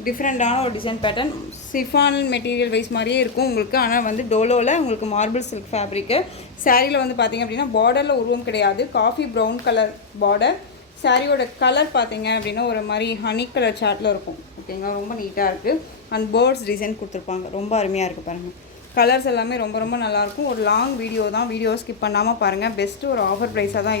டிஃப்ரெண்ட்டான ஒரு design pattern. Chiffon material wise மாதிரியே இருக்கும் உங்களுக்கு. ஆனால் வந்து டோலோவில் உங்களுக்கு மார்பிள் சில்க் ஃபேப்ரிக்கு. சாரியில் வந்து பார்த்திங்க அப்படின்னா பார்டரில் உருவம் கிடையாது, காஃபி ப்ரௌன் கலர் பார்டர். சாரியோட கலர் பார்த்திங்க அப்படின்னா ஒரு மாதிரி ஹனி கலர் சார்ட்டில் இருக்கும். ஓகேங்களா, ரொம்ப நீட்டாக இருக்குது. அண்ட் பேர்ட்ஸ் டிசைன் கொடுத்துருப்பாங்க, ரொம்ப அருமையாக இருக்குது பாருங்கள். கலர்ஸ் எல்லாமே ரொம்ப ரொம்ப நல்லாயிருக்கும். ஒரு லாங் வீடியோ தான், வீடியோ ஸ்கிப் பண்ணாமல் பாருங்கள். பெஸ்ட்டு ஒரு ஆஃபர் ப்ரைஸாக தான்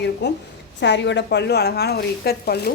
இருக்கும். சாரியோட பல்லு அழகான ஒரு இக்கத் பல்லு,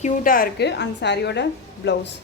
க்யூட்டாக இருக்குது. அந்த சாரியோட ப்ளவுஸ்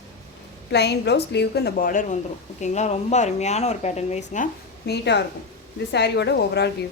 ப்ளைன் ப்ளவுஸ், ஸ்லீவுக்கு இந்த பார்டர் வந்துடும். ஓகேங்களா, ரொம்ப அருமையான ஒரு பேட்டர்ன் வைஸுங்க, நீட்டாக இருக்கும். இது சாரியோட ஓவரால் வியூ.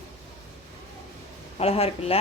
அழகாக இருக்குல்ல.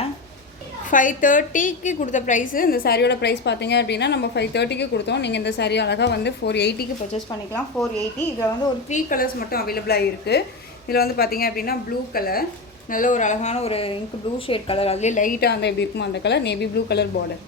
530க்கு கொடுத்த ப்ரைஸு. இந்த சாரியோட ப்ரைஸ் பார்த்தீங்க அப்படின்னா நம்ம 530க்கு கொடுத்தோம். நீங்கள் இந்த சாரி அழகாக வந்து 480க்கு பர்ச்சேஸ் பண்ணிக்கலாம். 480. இதில் வந்து ஒரு 3 கலர்ஸ் மட்டும் அவைலபிளாக இருக்குது. இதில் வந்து பார்த்தீங்க அப்படின்னா ப்ளூ கலர், நல்ல ஒரு அழகான ஒரு இங்க் ப்ளூ ஷேட் கலர், அதுலேயே லைட்டாக அந்த எப்படி இருக்குமோ அந்த colour, navy blue colour border.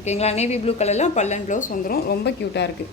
ஓகேங்களா, நேவி ப்ளூ கலரில் பல்லன் ப்ளவுஸ் வந்துடும். ரொம்ப க்யூட்டாக இருக்குது.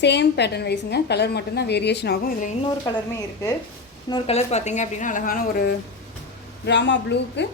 சேம் பேட்டர்ன் வைஸுங்க, கலர் மட்டும்தான் வேரியேஷன் ஆகும். இதில் இன்னொரு கலருமே இருக்குது. இன்னொரு கலர் பார்த்தீங்க அப்படின்னா அழகான ஒரு ட்ராமா ப்ளூக்கு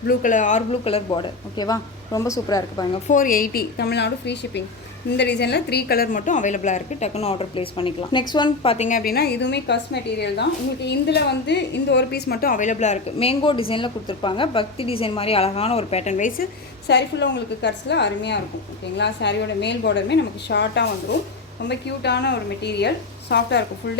blue colour blue colour border. ஓகேவா, ரொம்ப சூப்பராக இருக்குது பாருங்கள். 480 தமிழ்நாடு ஃப்ரீ ஷிப்பிங். இந்த டிசைனில் 3 கலர் மட்டும் அவைலபிளாக இருக்குது. டக்குன்னு ஆர்டர் ப்ளேஸ் பண்ணிக்கலாம். நெக்ஸ்ட் ஒன் பார்த்தீங்க அப்படின்னா இதுவுமே கஸ் மெட்டீரியல் தான். உங்களுக்கு இதில் வந்து இந்த ஒரு பீஸ் மட்டும் அவைலபிளாக இருக்குது. மேங்கோ டிசைனில் கொடுத்துருப்பாங்க. பக்தி டிசைன் மாதிரி அழகான ஒரு பேட்டர்ன் வைஸ். சாரி ஃபுல்லாக உங்களுக்கு கர்ஸில் அருமையாக இருக்கும். ஓகேங்களா, சாரியோட மேல் பார்டருமே நமக்கு ஷார்ட்டாக வந்துடும். ரொம்ப க்யூட்டான ஒரு மெட்டீரியல், சாஃப்டாக இருக்கும். ஃபுல்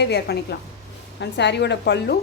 டே வேர் பண்ணிக்கலாம். அண்ட் சாரியோட pallu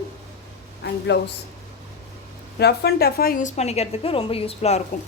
and blouse rough and டஃபாக யூஸ் பண்ணிக்கிறதுக்கு ரொம்ப யூஸ்ஃபுல்லாக இருக்கும்.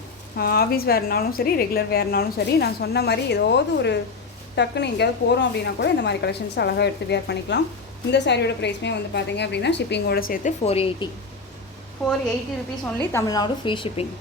ஆஃபீஸ் வேறுனாலும் சரி, ரெகுலர் வேறுனாலும் சரி. நான் சொன்ன மாதிரி ஏதாவது ஒரு டக்குன்னு எங்கேயாவது போகிறோம் அப்படின்னா கூட இந்த மாதிரி கலெக்ஷன்ஸ் அழகாக எடுத்து வேர் பண்ணிக்கலாம். இந்த சாரியோட ப்ரைஸ்மே வந்து பார்த்திங்க அப்படின்னா ஷிப்பிங்கோடு சேர்த்து 480 rupees only, Tamil Nadu free shipping.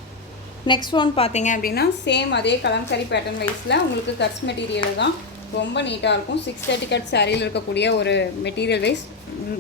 Next one பார்த்தீங்க அப்படின்னா சேம் அதே கலம்சாரி பேட்டர்ன் வைஸில் உங்களுக்கு கட்ஸ் மெட்டீரியல் தான். ரொம்ப நீட்டாக இருக்கும். 630 கட் சாரியில் இருக்கக்கூடிய ஒரு மெட்டீரியல் வைஸ்.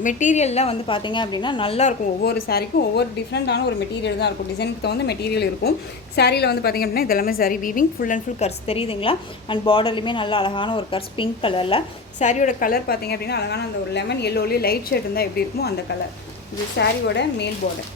மெட்டீரியலில் வந்து பார்த்திங்க அப்படின்னா நல்லாயிருக்கும். ஒவ்வொரு சாரிக்கும் ஒவ்வொரு டிஃப்ரெண்ட்டான ஒரு மெட்டீரியல் தான் இருக்கும். டிசைனுக்கு தகுந்த மெட்டீரியல் இருக்கும். சாரியில் வந்து பார்த்திங்க அப்படின்னா இதெல்லாமே sari weaving, full and full கர்ஸ் தெரியுதுங்களா. அண்ட் பார்டர்லையுமே நல்ல அழகான ஒரு கர்ஸ் பிங்க் கலரில். சாரியோட கலர் பார்த்திங்க அப்படின்னா அழகான அந்த ஒரு லெமன் எல்லோலேயே லைட் ஷேட் இருந்தால் எப்படி இருக்குமோ அந்த கலர். இது சாரியோட மேல் பார்டர்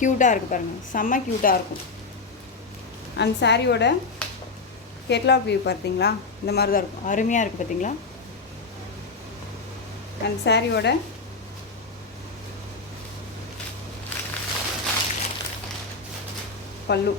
க்யூட்டாக இருக்குது பாருங்கள், செம்ம க்யூட்டாக இருக்கும். அண்ட் சாரியோட கேட்லாக் வியூ பார்த்தீங்களா, இந்த மாதிரி தான் இருக்கும். அருமையாக இருக்குது பார்த்தீங்களா. அண்ட் சாரியோட பல்லு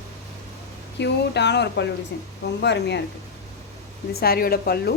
க்யூட்டான ஒரு பல்லு டிசைன், ரொம்ப அருமையாக இருக்குது. இது சாரியோட பல்லு.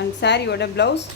அண்ட் சாரியோட ப்ளவுஸ்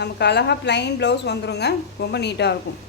நமக்கு அழகாக ப்ளைன் ப்ளவுஸ் வந்துடுங்க, ரொம்ப நீட்டாக இருக்கும்.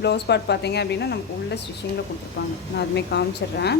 ப்ளவுஸ் பார்ட் பார்த்தீங்க அப்படின்னா நமக்கு உள்ள ஸ்டிச்சிங்கில் கொடுத்துருப்பாங்க. நான் அதுமே காமிச்சிடுறேன்.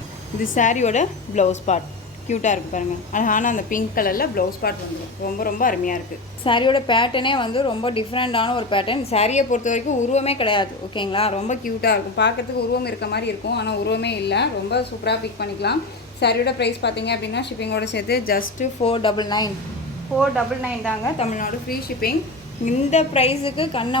இது சாரியோட ப்ளவுஸ் பார்ட் க்யூட்டாக இருக்குது பாருங்கள். அழகான அந்த பிங்க் கலரில் ப்ளவுஸ் பார்ட் வந்துடும். ரொம்ப ரொம்ப அருமையாக இருக்குது. சாரியோட பேட்டர்னே வந்து ரொம்ப டிஃப்ரெண்ட்டான ஒரு பேட்டர்ன். சாரியை பொறுத்த வரைக்கும் உருவமே கிடையாது. ஓகேங்களா, ரொம்ப க்யூட்டாக இருக்கும். பார்க்குறதுக்கு உருவம் இருக்க மாதிரி இருக்கும், ஆனால் உருவமே இல்லை. ரொம்ப சூப்பராக பிக் பண்ணிக்கலாம். சாரியோட ப்ரைஸ் பார்த்தீங்க அப்படின்னா ஷிப்பிங்கோடு சேர்த்து ஜஸ்ட்டு 499 தாங்க, தமிழ்நாடு ஃப்ரீ ஷிப்பிங். இந்த ப்ரைஸுக்கு கண்ணை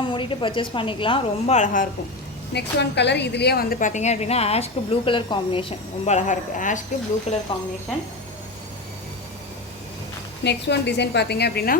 மூடிட்டு பர்ச்சேஸ் பண்ணிக்கலாம். ரொம்ப அழகாக இருக்கும். நெக்ஸ்ட் ஒன் கலர் இதுலேயே வந்து பார்த்தீங்க அப்படின்னா ஆஷ்க்கு ப்ளூ கலர் காம்பினேஷன், ரொம்ப அழகாக இருக்குது. ஆஷ்க்கு blue colour combination. Next one design பார்த்தீங்க அப்படின்னா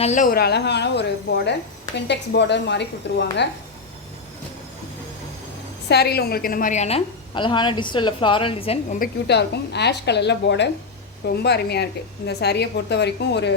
நல்ல ஒரு அழகான ஒரு பார்டர், பென்டெக்ஸ் பார்டர் மாதிரி கொடுத்துருவாங்க. சாரியில் உங்களுக்கு இந்த மாதிரியான அழகான டிஜிட்டலில் ஃப்ளாரல் டிசைன் ரொம்ப க்யூட்டாக இருக்கும். ஆஷ் கலரில் பார்டர் ரொம்ப அருமையாக இருக்குது. இந்த சாரியை பொறுத்த வரைக்கும் ஒரு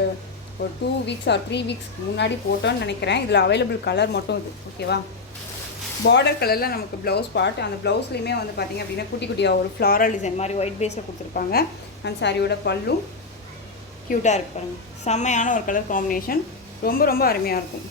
2 வீக்ஸ் ஆர் 3 வீக்ஸ் முன்னாடி போட்டோன்னு நினைக்கிறேன். இதில் அவைலபிள் கலர் மட்டும் இது. ஓகேவா, பார்டர் கலரில் நமக்கு ப்ளவுஸ் பார்ட். அந்த ப்ளவுஸ்லேயுமே வந்து பார்த்திங்க அப்படின்னா குட்டி குட்டியாக ஒரு ஃப்ளாரல் டிசைன் மாதிரி ஒயிட் பேஸில் கொடுத்துருப்பாங்க. அந்த சாரியோட பல்லு க்யூட்டாக இருக்குது பாருங்கள், செம்மையான ஒரு கலர் காம்பினேஷன், ரொம்ப ரொம்ப அருமையாக இருக்கும்.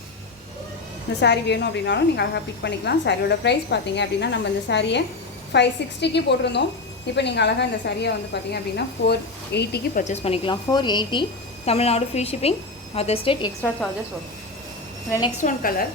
இந்த சாரீ வேணும் அப்படின்னாலும் நீங்கள் அழகாக பிக் பண்ணிக்கலாம். சாரியோட ப்ரைஸ் பார்த்தீங்க அப்படின்னா நம்ம இந்த சாரியை 560க்கு போட்டிருந்தோம். இப்போ நீங்கள் அழகாக இந்த சாரியை வந்து பார்த்தீங்க அப்படின்னா 480க்கு பர்ச்சேஸ் பண்ணிக்கலாம். 480 Tamil Nadu free shipping, other state extra charges வரும். இதில் next one colour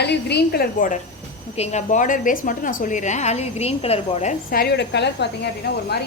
olive green colour border. ஓகேங்களா, பார்டர் பேஸ் மட்டும் நான் சொல்லிடுறேன். Olive green colour border. சாரியோட கலர் பார்த்தீங்க அப்படின்னா ஒரு மாதிரி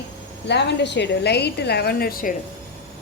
lavender shade, light lavender shade.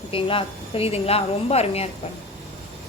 ஓகேங்களா, தெரியுதுங்களா, ரொம்ப அருமையாக இருப்பாங்க.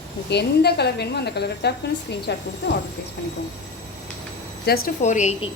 உங்களுக்கு எந்த கலர் வேணுமோ அந்த கலரை டக்குன்னு ஸ்க்ரீன்ஷாட் கொடுத்து ஆர்டர் ப்ளேஸ் பண்ணிக்கோங்க. ஜஸ்ட்டு 480.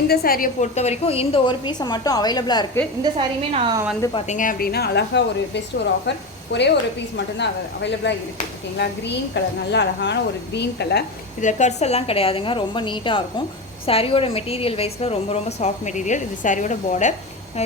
இந்த சாரியை பொறுத்த வரைக்கும் இந்த ஒரு பீஸை மட்டும் அவைலபிளாக இருக்குது. இந்த சாரியுமே நான் வந்து பார்த்தீங்க அப்படின்னா அழகாக ஒரு பெஸ்ட் ஒரு ஆஃபர் ஒரே ஒரு பீஸ் மட்டும்தான் அவைலபிளாக இருக்குது ஓகேங்களா. க்ரீன் கலர், நல்ல அழகான ஒரு க்ரீன் கலர். இதில் கர்ஸ் எல்லாம் கிடையாதுங்க, ரொம்ப நீட்டாக இருக்கும். சாரியோட மெட்டீரியல் வைஸில் ரொம்ப ரொம்ப சாஃப்ட் மெட்டீரியல். இது சாரியோட பார்டர்.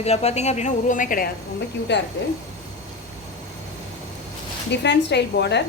இதில் பார்த்தீங்க அப்படின்னா உருவமே கிடையாது, ரொம்ப க்யூட்டாக இருக்குது. டிஃப்ரெண்ட் ஸ்டைல் பார்டர்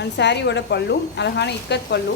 அண்ட் சாரியோட பல்லு, அழகான இக்கத் பல்லு.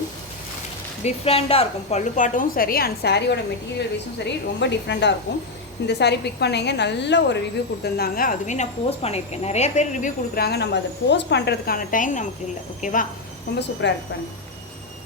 டிஃப்ரெண்ட்டாக இருக்கும் பல்லு பாட்டும் சரி அண்ட் சாரியோட மெட்டீரியல் வைஸும் சரி, ரொம்ப டிஃப்ரெண்ட்டாக இருக்கும். இந்த சாரீ பிக் பண்ணீங்க, நல்ல ஒரு ரிவ்யூ கொடுத்துருந்தாங்க. அதுவே நான் போஸ்ட் பண்ணியிருக்கேன். நிறைய பேர் ரிவ்யூ கொடுக்குறாங்க, நம்ம அதை போஸ்ட் பண்ணுறதுக்கான டைம் நமக்கு இல்லை. ஓகேவா, ரொம்ப சூப்பராக இருப்பாங்க.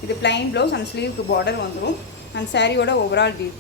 இது பிளைன் ப்ளவுஸ் அண்ட் ஸ்லீவுக்கு பார்டர் வந்துடும். அண்ட் சாரியோட ஓவரால் வியூ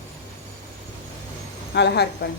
அழகாக இருப்பாங்க.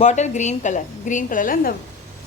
பாட்டில் க்ரீன் கலரில் இந்த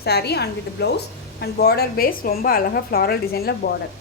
sari and with blouse and border base ரொம்ப அழகாக ஃப்ளாரல் டிசைனில் பார்டர்.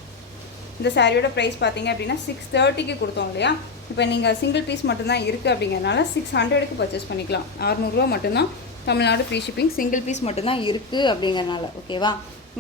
இந்த சாரியோட ப்ரைஸ் பார்த்தீங்க அப்படின்னா 630க்கு கொடுத்தோம் இல்லையா. இப்போ நீங்கள் சிங்கிள் பீஸ் மட்டும்தான் இருக்குது அப்படிங்கிறனால 600க்கு பர்ச்சேஸ் பண்ணிக்கலாம். 600 மட்டும்தான் Tamil Nadu free shipping. Single piece மட்டும்தான் இருக்குது அப்படிங்கிறனால. ஓகேவா,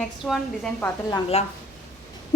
நெக்ஸ்ட் ஒன் டிசைன் பார்த்துடலாங்களா.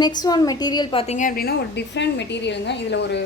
நெக்ஸ்ட் ஒன் மெட்டீரியல் பார்த்தீங்க அப்படின்னா ஒரு டிஃப்ரெண்ட் மெட்டீரியலுங்க. இதில் ஒரு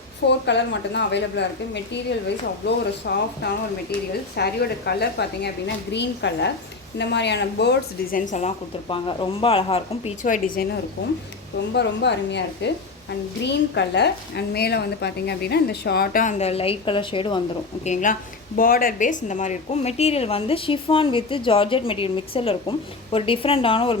4 கலர் மட்டும்தான் அவைலபிளாக இருக்குது. மெட்டீரியல் வைஸ் அவ்வளோ ஒரு சாஃப்டான ஒரு மெட்டீரியல். சாரியோட கலர் பார்த்தீங்க அப்படின்னா க்ரீன் கலர். இந்த மாதிரியான பேர்ட்ஸ் டிசைன்ஸ் எல்லாம் கொடுத்துருப்பாங்க, ரொம்ப அழகாக இருக்கும். பீச் வாய் டிசைனும் இருக்கும், ரொம்ப ரொம்ப அருமையாக இருக்குது. அண்ட் க்ரீன் கலர் அண்ட் மேலே வந்து பார்த்திங்க அப்படின்னா இந்த ஷார்ட்டாக அந்த லைட் கலர் ஷேடு வந்துடும். ஓகேங்களா, பார்டர் பேஸ் இந்த மாதிரி இருக்கும். மெட்டீரியல் வந்து ஷிஃபான் வித் ஜார்ஜெட் மெட்டீரியல் மிக்சரில் இருக்கும். ஒரு டிஃப்ரெண்ட்டான ஒரு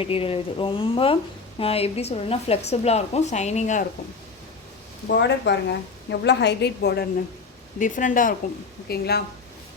மெட்டீரியல் இது. ரொம்ப எப்படி சொல்லணும்னா ஃப்ளெக்சிபிளாக இருக்கும், ஷைனிங்காக இருக்கும். பார்டர் பாருங்கள் எவ்வளோ ஹைலைட் பார்டர்னு, டிஃப்ரெண்ட்டாக இருக்கும். ஓகேங்களா,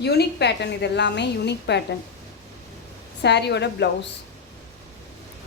யூனிக் பேட்டர்ன், இது எல்லாமே யூனிக் பேட்டர்ன். சாரியோட ப்ளவுஸ்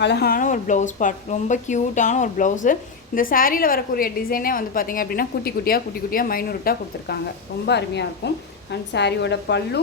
அழகான ஒரு ப்ளவுஸ் பார்ட், ரொம்ப க்யூட்டான ஒரு ப்ளவுஸு. இந்த சாரியில் வரக்கூடிய டிசைனே வந்து பார்த்திங்க அப்படின்னா குட்டி குட்டியாக மைனூட்டாக கொடுத்துருக்காங்க, ரொம்ப அருமையாக இருக்கும். அண்ட் சாரியோட பல்லு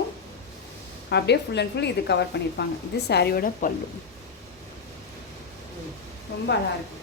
அப்படியே ஃபுல் அண்ட் ஃபுல் இது கவர் பண்ணியிருப்பாங்க. இது சாரியோட பல்லு, ரொம்ப அழகாக இருக்கும்.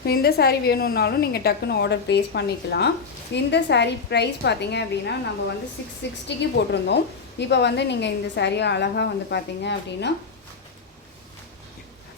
ஸோ இந்த சாரீ வேணும்னாலும் நீங்கள் டக்குன்னு ஆர்டர் ப்ளேஸ் பண்ணிக்கலாம். இந்த சாரீ ப்ரைஸ் பார்த்தீங்க அப்படின்னா நம்ம வந்து 660க்கு போட்டிருந்தோம். இப்போ வந்து நீங்கள் இந்த சாரியை அழகாக வந்து பார்த்தீங்க அப்படின்னா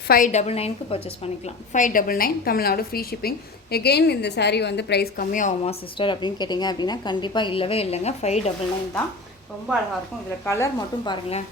599க்கு பர்ச்சேஸ் பண்ணிக்கலாம். 599 தமிழ்நாடு ஃப்ரீ ஷிப்பிங். எகெயின் இந்த சாரீ வந்து ப்ரைஸ் கம்மியாகுமா சிஸ்டர் அப்படின்னு கேட்டிங்க அப்படின்னா கண்டிப்பாக இல்லவே இல்லைங்க, 599 தான். ரொம்ப அழகாக இருக்கும். இதில் கலர் மட்டும் பாருங்களேன்,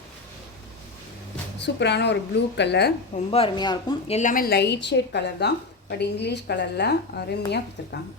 சூப்பரான ஒரு ப்ளூ கலர், ரொம்ப அருமையாக இருக்கும். எல்லாமே லைட் ஷேட் கலர் தான், பட் இங்கிலீஷ் கலரில் அருமையாக கொடுத்துருக்காங்க.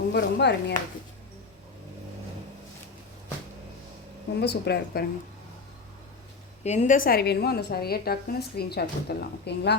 ரொம்ப ரொம்ப அருமையாக இருக்குது, ரொம்ப சூப்பராக இருக்கு பாருங்கள். எந்த சாரீ வேணுமோ அந்த சாரியை டக்குன்னு ஸ்க்ரீன்ஷாட் கொடுத்துடலாம். ஓகேங்களா,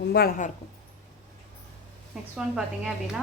ரொம்ப அழகாக இருக்கும். நெக்ஸ்ட் ஒன் பார்த்தீங்க அப்படின்னா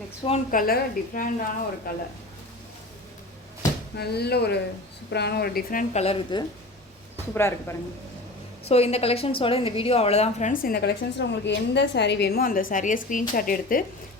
நெக்ஸ்ட் ஒன் கலர் டிஃப்ரெண்ட்டான ஒரு கலர், நல்ல ஒரு சூப்பரான ஒரு டிஃப்ரெண்ட் கலர். இது சூப்பராக இருக்குது பாருங்கள். ஸோ இந்த கலெக்ஷன்ஸோட இந்த வீடியோ அவ்வளோதான் ஃப்ரெண்ட்ஸ். இந்த கலெக்ஷன்ஸில் உங்களுக்கு எந்த சாரீ வேணுமோ அந்த சாரியை ஸ்க்ரீன்ஷாட் எடுத்து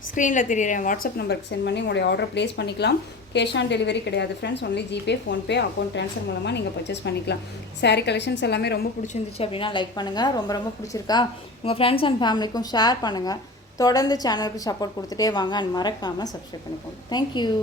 ஸ்க்ரீனில் தெரியுற வாட்ஸ்அப் நம்பருக்கு சென்ட் பண்ணி உங்களுடைய ஆர்டர் ப்ளேஸ் பண்ணிக்கலாம். கேஷ் ஆன் டெலிவரி கிடையாது friends, only GPay, PhonePe, account transfer மூலமாக நீங்கள் பர்ச்சேஸ் பண்ணிக்கலாம். சாரீ கலெக்ஷன்ஸ் எல்லாமே ரொம்ப பிடிச்சிருந்துச்சு அப்படின்னா லைக் பண்ணுங்கள். ரொம்ப ரொம்ப பிடிச்சிருக்கா உங்கள் ஃப்ரெண்ட்ஸ் அண்ட் ஃபேமிலிக்கும் ஷேர் பண்ணுங்கள். தொடர்ந்து சேனலுக்கு சப்போர்ட் கொடுத்துட்டே வாங்க அண்ட் மறக்காமல் சப்ஸ்கிரைப் பண்ணிக்கோங்க. தேங்க்யூ.